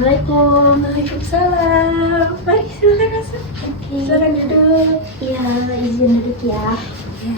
Assalamualaikum. Waalaikumsalam. Mari silakan masuk. Oke. Silakan duduk. Iya, izin duduk ya. Ya.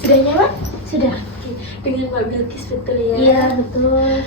Sudah nyaman? Sudah. Oke. Dengan Mbak Bilkis betul ya? Iya, betul.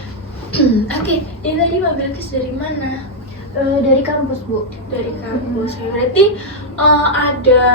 Oke. Ini tadi Mbak Bilkis dari mana? Dari kampus, Bu. Dari kampus. Berarti ada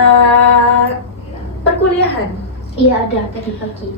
perkuliahan. Iya, ada tadi pagi.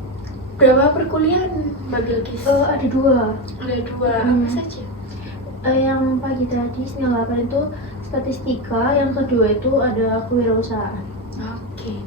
Berapa perkuliahan Mbak Bilkis? Ada dua. Ada dua. Hmm. Apa saja? Yang pagi tadi setengah 8 itu statistika, yang kedua itu ada kewirausahaan. Oke.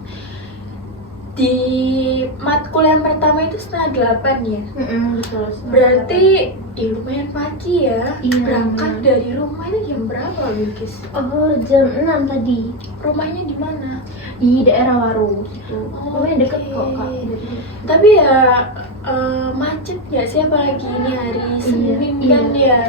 Di matkul yang pertama itu setengah 8 ya? Betul. Berarti lumayan pagi ya? Iya, Berangkat lumayan. dari rumah itu jam berapa Bilkis? Jam 6 tadi Rumahnya di mana? di daerah Waru gitu. Lumayan deket Oke. kok, Kak. Jadi, Tapi ya macet nggak sih, apalagi ini hari Senin iya. kan ya?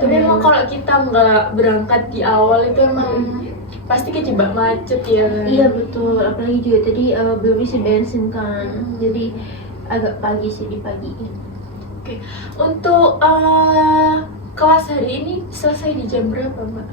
Tapi emang kalau kita nggak berangkat di awal itu emang pasti kejebak macet ya kan? Iya betul, apalagi juga tadi belum isi bensin kan, jadi agak pagi sih di pagi. Oke. Untuk kelas hari ini selesai di jam berapa Mbak?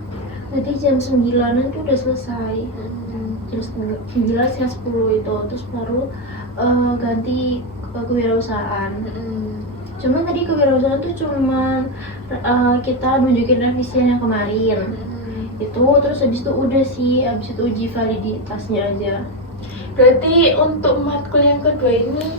Nanti jam 9-an tuh udah selesai, jam 9 setengah 10 itu, terus baru ganti ke kewirausahaan. Cuman tadi kewirausahaan tuh cuman kita nunjukin revisian yang kemarin. Itu terus habis itu udah sih, habis itu uji validitasnya aja. Berarti untuk matkul yang kedua ini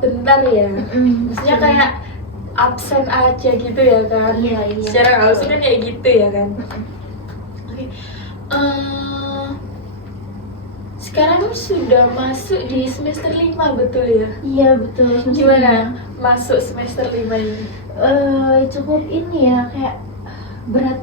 bentar ya? Maksudnya kayak absen aja gitu ya kan? Iya. Secara nggak langsung kan kayak gitu ya kan? Oke. Sekarang sudah masuk di semester 5 betul ya? Iya betul. Gimana masuk semester 5 ini? Cukup ini ya, kayak berat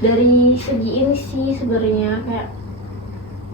dari segi ini sih sebenarnya, kayak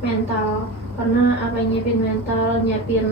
mental, karena apa, nyiapin mental, nyiapin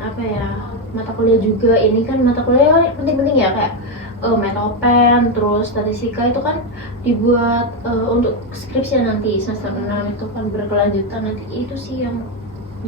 apa ya, mata kuliah juga. Ini kan mata kuliah penting-penting ya, kayak metopen, terus statistika itu kan dibuat untuk skripsi nanti semester 6 itu kan berkelanjutan nanti. Itu sih yang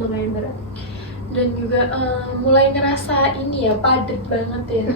lumayan berat. Dan juga mulai ngerasa ini ya, padat banget ya.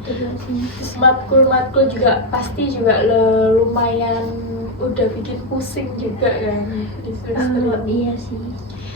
Terus matkul juga pasti juga lumayan udah bikin pusing juga kan di semester ini. Iya sih,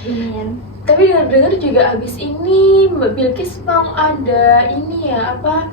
lumayan. Tapi dengar juga abis ini Mbak Bilkis mau ada ini ya, apa,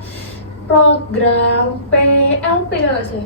program PLP nggak sih?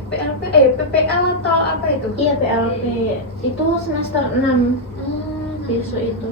PPL atau apa itu? Iya, PLP itu semester 6 besok itu.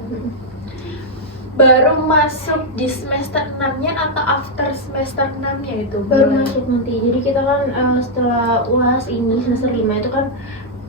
Baru masuk di semester 6-nya atau after semester 6-nya itu? Baru masuk nanti. Jadi kita kan setelah UAS ini semester 5 itu kan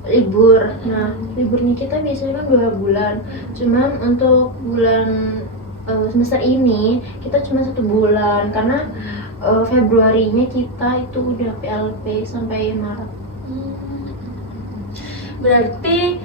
libur. Nah, liburnya kita biasanya kan 2 bulan. Cuman untuk bulan semester ini kita cuma 1 bulan karena Februarinya kita itu udah PLP sampai Maret. Berarti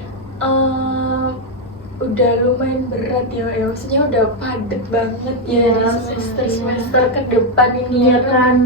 udah lumayan berat ya, maksudnya udah padat banget ya di semester ke depan ini Iya ya kan,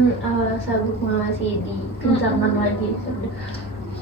sabuk masih dikencangkan lagi.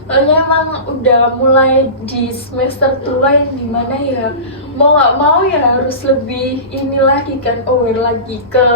Soalnya emang udah mulai di semester tua yang dimana ya mau nggak mau ya harus lebih ini lagi kan, aware lagi ke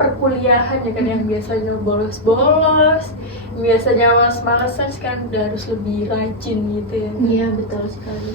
perkuliahan ya kan, yang biasanya bolos-bolos, biasanya males-malesan, sekarang udah harus lebih rajin gitu ya. Iya betul sekali.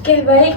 Oke, baik.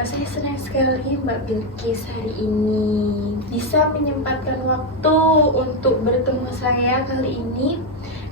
Saya senang sekali Mbak Bilkis hari ini bisa menyempatkan waktu untuk bertemu saya kali ini.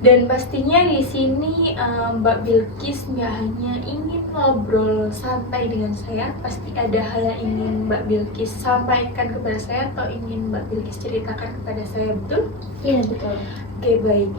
Dan pastinya di sini Mbak Bilkis nggak hanya ingin ngobrol santai dengan saya, pasti ada hal yang ingin Mbak Bilkis sampaikan kepada saya atau ingin Mbak Bilkis ceritakan kepada saya, betul? Iya betul. Oke, baik.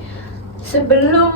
Sebelum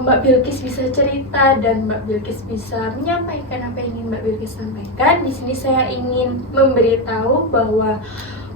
Mbak Bilkis bisa cerita dan Mbak Bilkis bisa menyampaikan apa yang ingin Mbak Bilkis sampaikan, di sini saya ingin memberitahu bahwa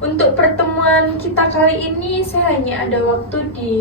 untuk pertemuan kita kali ini saya hanya ada waktu di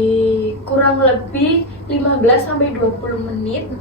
kurang lebih 15-20 menit.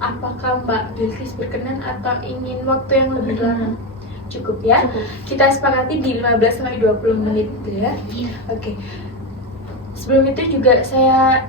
Apakah Mbak Bilkis berkenan atau ingin waktu yang lebih lama? Cukup ya? Cukup. Kita sepakati di 15-20 menit gitu ya. Iya. Oke. Sebelum itu juga saya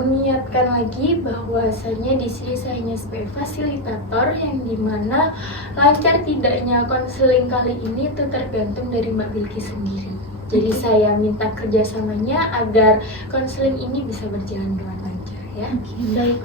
mengingatkan lagi bahwasanya di sini saya hanya sebagai fasilitator yang dimana lancar tidaknya konseling kali ini itu tergantung dari Mbak Bilkis sendiri. Jadi saya minta kerjasamanya agar konseling ini bisa berjalan dengan lancar ya.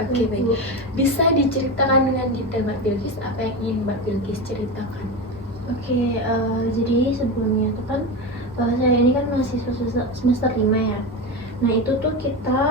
Oke, baik. Bisa diceritakan dengan detail Mbak Bilkis apa yang ingin Mbak Bilkis ceritakan? Oke, jadi sebelumnya itu kan saya ini kan mahasiswa semester 5 ya. Nah itu tuh kita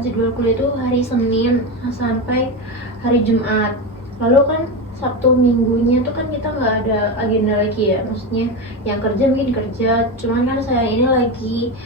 jadwal kuliah itu hari Senin sampai hari Jumat. Lalu kan Sabtu Minggunya tuh kan kita nggak ada agenda lagi ya. Maksudnya yang kerja mungkin kerja, cuman kan saya ini lagi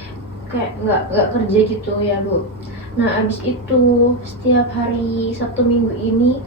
kayak nggak kerja gitu ya Bu. Nah abis itu setiap hari Sabtu Minggu ini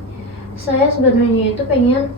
saya sebenarnya itu pengen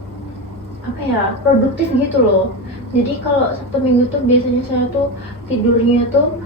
produktif gitu loh. Jadi kalau Sabtu Minggu tuh biasanya saya tuh tidurnya tuh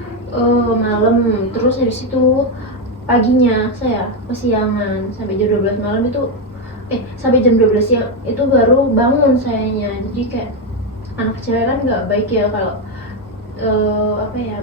malam, terus habis itu paginya saya kesiangan sampai jam 12 malam itu sampai jam 12 siang itu baru bangun sayanya. Jadi kayak anak cewek kan nggak baik ya kalau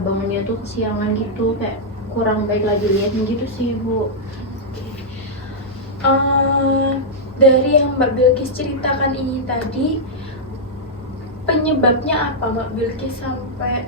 bangunnya tuh kesiangan gitu, kayak kurang baik lagi liatnya gitu sih Bu. Dari yang Mbak Bilkis ceritakan ini tadi, penyebabnya apa Mbak Bilkis sampai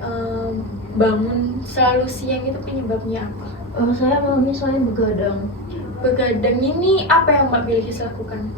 bangun selalu siang, itu penyebabnya apa? Saya malamnya soalnya begadang. Begadang ini apa yang Mbak Bilkis lakukan?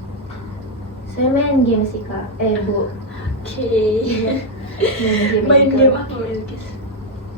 Saya main game sih Kak, Bu. Oke. Main Game apa Mbak Bilkis?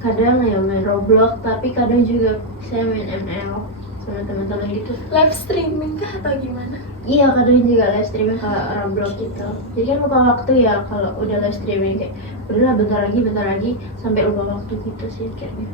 Kadang ya main Roblox, tapi kadang juga saya main ML sama teman-teman gitu. Live streaming kah atau gimana? Iya, kadang juga live streaming kalau Roblox gitu. Jadi kan lupa waktu ya kalau udah live streaming, kayak udahlah bentar lagi sampai lupa waktu gitu sih kayaknya.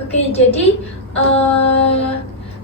Oke, jadi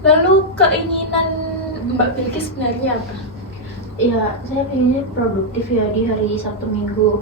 lalu keinginan Mbak Bilkis sebenarnya apa? Ya, saya pengennya produktif ya di hari Sabtu Minggu.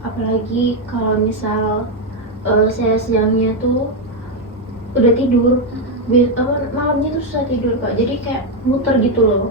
Apalagi kalau misal saya siangnya tuh udah tidur, malamnya tuh susah tidur Kak. Jadi kayak muter gitu loh.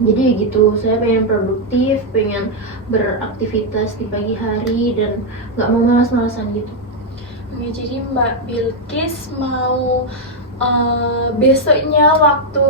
Jadi gitu, saya pengen produktif, pengen beraktivitas di pagi hari dan nggak mau malas-malasan gitu. Oke, jadi Mbak Bilkis mau besoknya waktu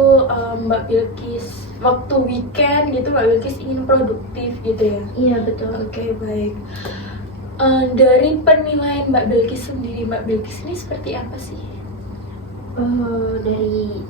Mbak Bilkis waktu weekend gitu Mbak Bilkis ingin produktif gitu ya? Iya betul. Oke, baik. Dari penilaian Mbak Bilkis sendiri, Mbak Bilkis ini seperti apa sih? Dari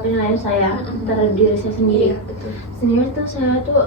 penilaian saya terhadap diri saya sendiri. Iya, betul. Sebenarnya tuh saya tuh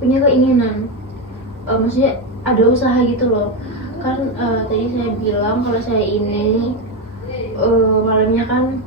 punya keinginan, maksudnya ada usaha gitu loh. Kan tadi saya bilang kalau saya ini malamnya kan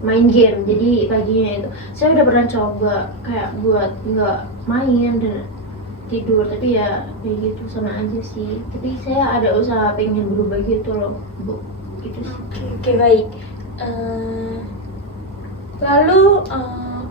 main game, jadi paginya itu saya udah pernah coba kayak buat nggak main dan tidur, tapi ya kayak gitu sama aja sih. Tapi saya ada usaha pengen berubah gitu loh Bu, gitu sih. Oke, baik. Lalu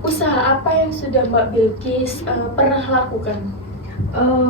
usaha apa yang sudah Mbak Bilkis pernah lakukan?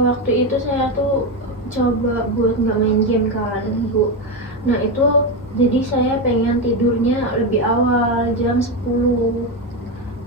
Waktu itu saya tuh coba buat nggak main game kan Bu. Nah itu jadi saya pengen tidurnya lebih awal jam 10.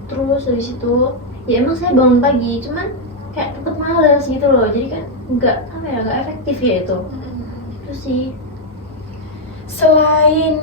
Terus dari situ ya emang saya bangun pagi, cuman kayak tetap males gitu loh. Jadi kan nggak efektif ya itu. Itu sih. Selain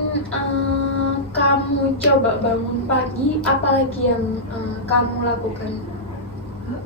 kamu coba bangun pagi, apalagi yang kamu lakukan?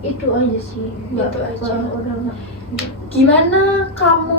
Itu aja sih. Itu aja. Udah nggak. Gimana kamu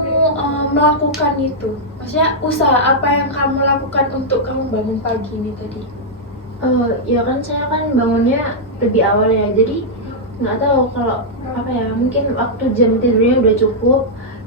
melakukan itu? Maksudnya usaha apa yang kamu lakukan untuk kamu bangun pagi ini tadi? Ya kan saya kan bangunnya lebih awal ya, jadi nggak tahu kalau mungkin waktu jam tidurnya udah cukup,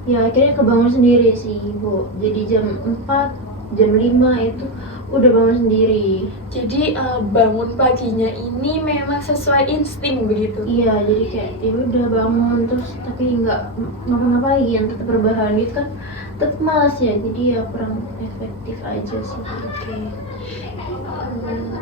ya akhirnya kebangun sendiri sih Bu. Jadi jam 4, jam 5 itu udah bangun sendiri. Jadi bangun paginya ini memang sesuai insting begitu? Iya, jadi kayak ya udah bangun terus tapi nggak ngapa-ngapain, tetap berbahan gitu kan, tetap malas ya, jadi ya kurang efektif aja sih. Oke.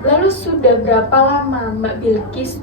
Lalu sudah berapa lama Mbak Bilkis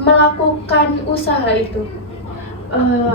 melakukan usaha itu?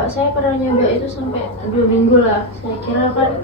Saya pernah nyoba itu sampai 2 minggu lah. Saya kira kan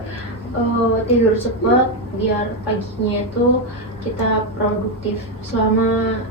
tidur cepat biar paginya itu kita produktif. Selama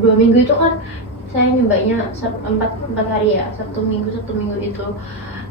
2 minggu itu kan saya nyobanya 4 hari ya, Sabtu Minggu itu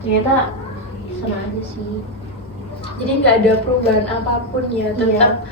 ternyata sama aja sih. Jadi nggak ada perubahan apapun ya, tetap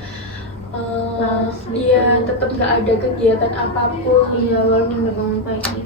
Males gitu. iya, tetap nggak ada kegiatan apapun. Iya, walaupun udah bangun pagi.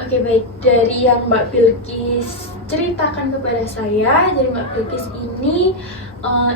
Oke, baik, dari yang Mbak Bilkis ceritakan kepada saya, jadi Mbak Bilkis ini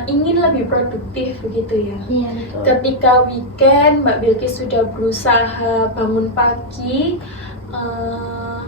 ingin lebih produktif begitu ya. Iya, betul. Ketika weekend Mbak Bilkis sudah berusaha bangun pagi,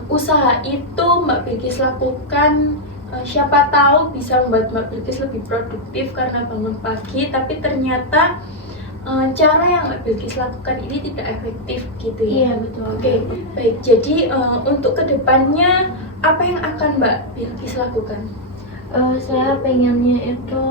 usaha itu Mbak Bilkis lakukan, siapa tahu bisa membuat Mbak Bilkis lebih produktif karena bangun pagi, tapi ternyata cara yang Mbak Bilkis lakukan ini tidak efektif gitu ya. Iya, betul. Oke, baik. Jadi untuk kedepannya apa yang akan Mbak Bilkis lakukan? Saya pengennya itu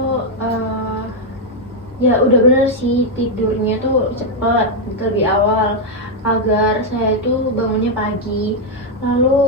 ya udah bener sih, tidurnya tuh cepet, lebih awal, agar saya itu bangunnya pagi. Lalu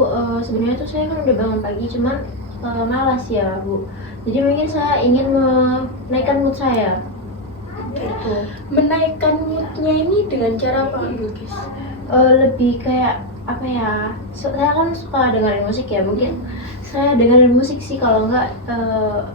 sebenarnya tuh saya kan udah bangun pagi, cuman malas ya Bu. Jadi mungkin saya ingin menaikkan mood saya. Gitu. Menaikkan moodnya ini dengan cara apa Mbak Bilkis? Lebih kayak apa ya? Saya kan suka dengerin musik ya, mungkin saya dengerin musik sih, kalau enggak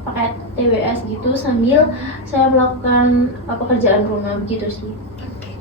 pakai TWS gitu sambil saya melakukan pekerjaan rumah begitu sih. Oke.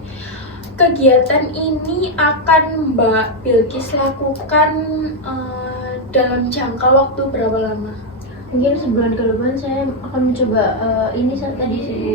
Kegiatan ini akan Mbak Bilkis lakukan dalam jangka waktu berapa lama? Mungkin sebulan ke depan saya akan mencoba ini saat tadi sih Bu.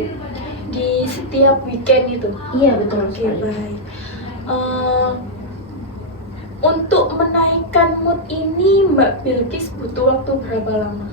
Di setiap weekend itu? Iya, betul Oke, sekali. baik. Untuk menaikkan mood ini Mbak Bilkis butuh waktu berapa lama?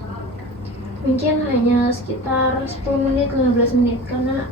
Mungkin hanya sekitar 10 menit, 15 menit, karena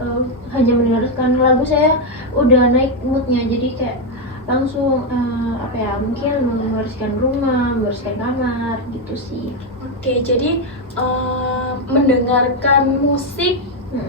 hanya mendengarkan lagu saya udah naik moodnya, jadi kayak langsung apa ya, mungkin membersihkan rumah, membersihkan kamar gitu sih. Oke, jadi mendengarkan musik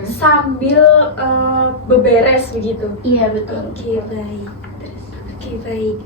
sambil beberes begitu? Iya, betul. Oke, baik. Oke, baik.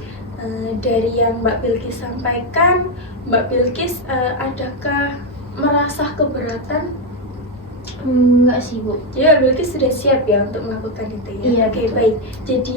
Dari yang Mbak Bilkis sampaikan, Mbak Bilkis adakah merasa keberatan? Enggak sih Bu. Jadi Mbak Bilkis sudah siap ya untuk melakukan itu ya? Iya, Oke, betul. baik. Jadi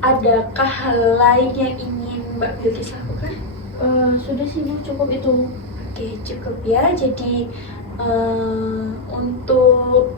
adakah hal lain yang ingin Mbak Bilkis lakukan? Sudah sih Bu, cukup itu. Oke, cukup ya. Jadi untuk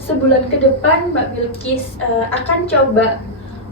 sebulan ke depan Mbak Bilkis akan coba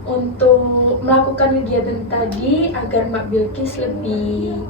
untuk melakukan kegiatan tadi agar Mbak Bilkis lebih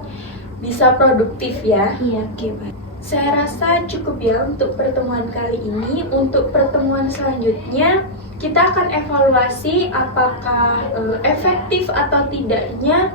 bisa produktif ya. Iya. Oke, baik. Saya rasa cukup ya untuk pertemuan kali ini. Untuk pertemuan selanjutnya kita akan evaluasi apakah efektif atau tidaknya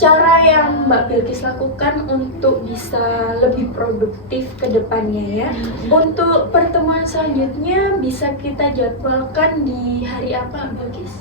cara yang Mbak Bilkis lakukan untuk bisa lebih produktif ke depannya ya. Untuk pertemuan selanjutnya bisa kita jadwalkan di hari apa Mbak Bilkis?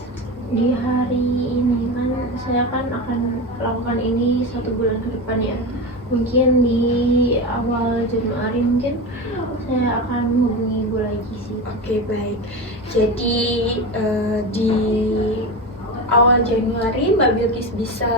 Di hari ini kan saya akan lakukan ini 1 bulan ke depan ya. Mungkin di awal Januari mungkin saya akan menghubungi Ibu lagi sih. Oke, baik. Jadi di awal Januari Mbak Bilkis bisa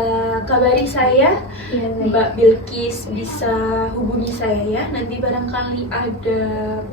kabari saya. Iya, baik. Mbak Bilkis bisa hubungi saya ya. Nanti barangkali ada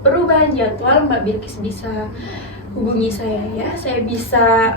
perubahan jadwal, Mbak Bilkis bisa hubungi saya ya. Saya bisa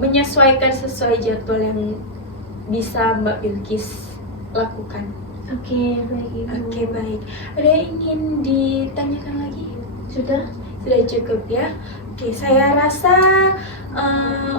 menyesuaikan sesuai jadwal yang bisa Mbak Bilkis lakukan. Oke, baik Ibu. Oke, baik. Ada yang ingin ditanyakan lagi? Sudah? Sudah cukup ya. Oke, saya rasa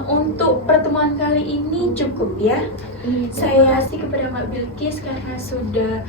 untuk pertemuan kali ini cukup ya. Iya. Saya kasih kepada Mbak Bilkis karena sudah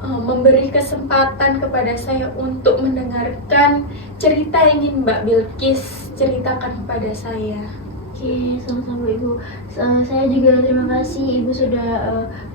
memberi kesempatan kepada saya untuk mendengarkan cerita yang ingin Mbak Bilkis ceritakan kepada saya. Oke, sama-sama Ibu. Saya juga terima kasih Ibu sudah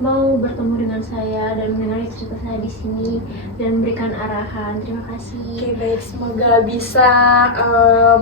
mau bertemu dengan saya dan mendengar cerita saya di sini dan memberikan arahan. Terima kasih. Oke, baik, semoga bisa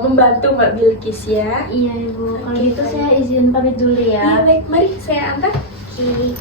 membantu Mbak Bilkis ya. Iya Ibu. Kalau Oke, gitu baik. saya izin pamit dulu Iya, ya. baik, mari saya antar. Oke.